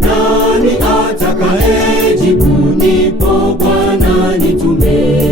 Nani atakayejibu, nipo Bwana nitume?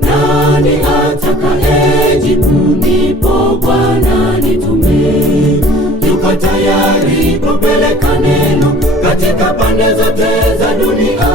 Nani atakayejibu, nipo Bwana nitume? Yuko tayari kupeleka neno katika pande zote za dunia,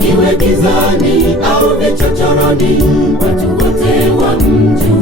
iwe gizani au vichochoroni, watu wote wamjue.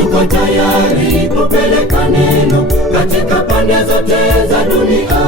Yuko tayari kupeleka neno katika pande zote za dunia,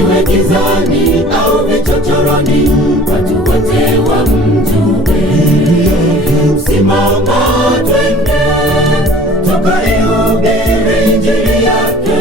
iwe gizani au vichochoroni, watu wote wamjue. Simama twende, tukaihubiri injili yake.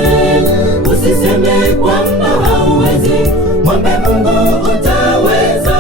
Usiseme kwamba hauwezi, mwombe Mungu utaweza.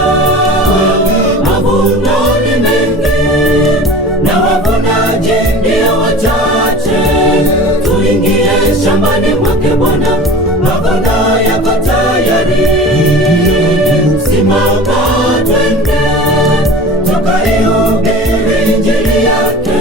Mavuno ni mengi na wavunaji ndio wachache. Tuingie shambani mwake Bwana, mavuno yako tayari. Simama twende, tukaihubiri injili yake.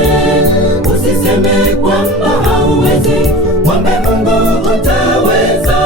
Usiseme kwamba hauwezi, mwombe Mungu utaweza.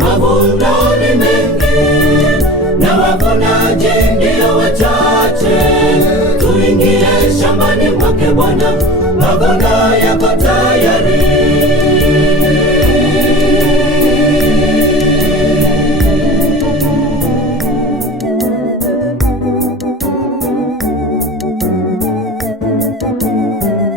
Mavuno ni mengi na wavunaji ndio wachache. Tuingie shambani mwake Bwana, mavuno yako tayari.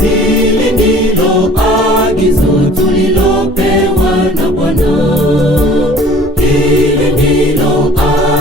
Hili ndilo agizo tulilopewa na Bwana. Hili ndilo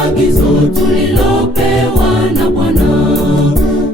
agizo tulilopewa na Bwana,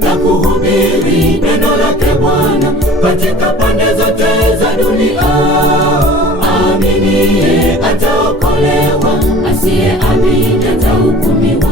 la kuhubiri neno lake Bwana katika pande zote za dunia. Aminiye ataokolewa, asiyeamini atahukumiwa.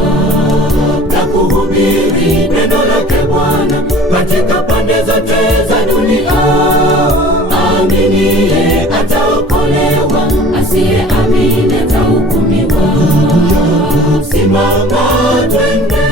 La kuhubiri neno lake Bwana katika pande zote za dunia. Aminiye ataokolewa, asiyeamini atahukumiwa. Simama twende,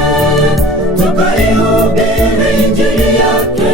tukaihubiri injili yake.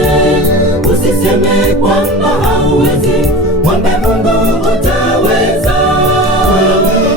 Usiseme kwamba hauwezi, mwombe Mungu utaweza.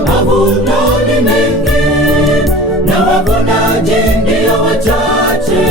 Mavuno ni mengi na wavunaji ndio wachache.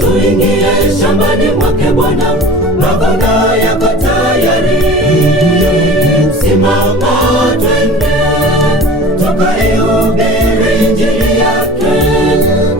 Tuingie shambani mwake Bwana, mavuno yako tayari. Simama twende, tukaihubiri injili yake.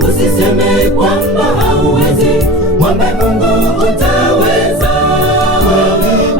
Usiseme kwamba hauwezi, mwombe Mungu utaweza.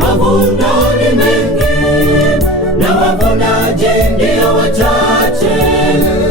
Mavuno ni mengi na wavunaji ndio wachache.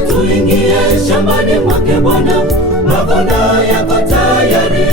Tuingie shambani mwake Bwana, mavuno yako tayari.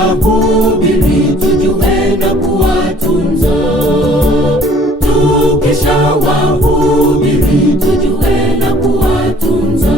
Tukishawahubiri tujue na kuwatunza. Tukishawahubiri tujue na kuwatunza.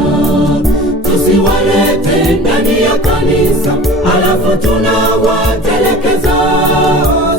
Tusiwalete ndani ya kanisa alafu tunawatelekeza.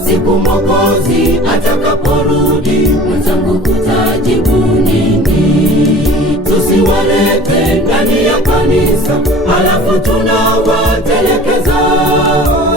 Siku Mwokozi atakaporudi, mwenzangu utajibu nini? Tusiwalete ndani ya kanisa alafu tunawatelekeza.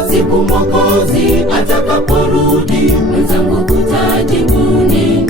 Siku Mwokozi atakaporudi, mwenzangu utajibu nini?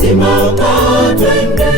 Simama twende,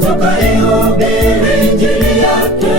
tukaihubiri injili yake.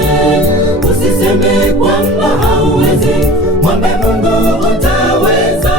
Usiseme kwamba hauwezi, mwombe Mungu utaweza.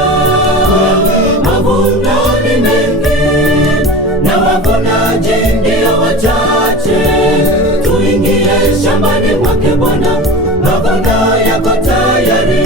Mavuno ni mengi na wavunaji ndio wachache. Tuingie shambani mwake Bwana, mavuno yako tayari.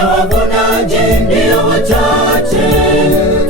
na wavunaji ndio wachache.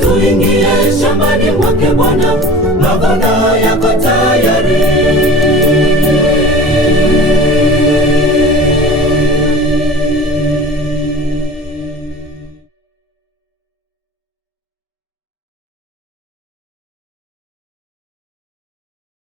Tuingie shambani mwake Bwana, mavuno yako tayari.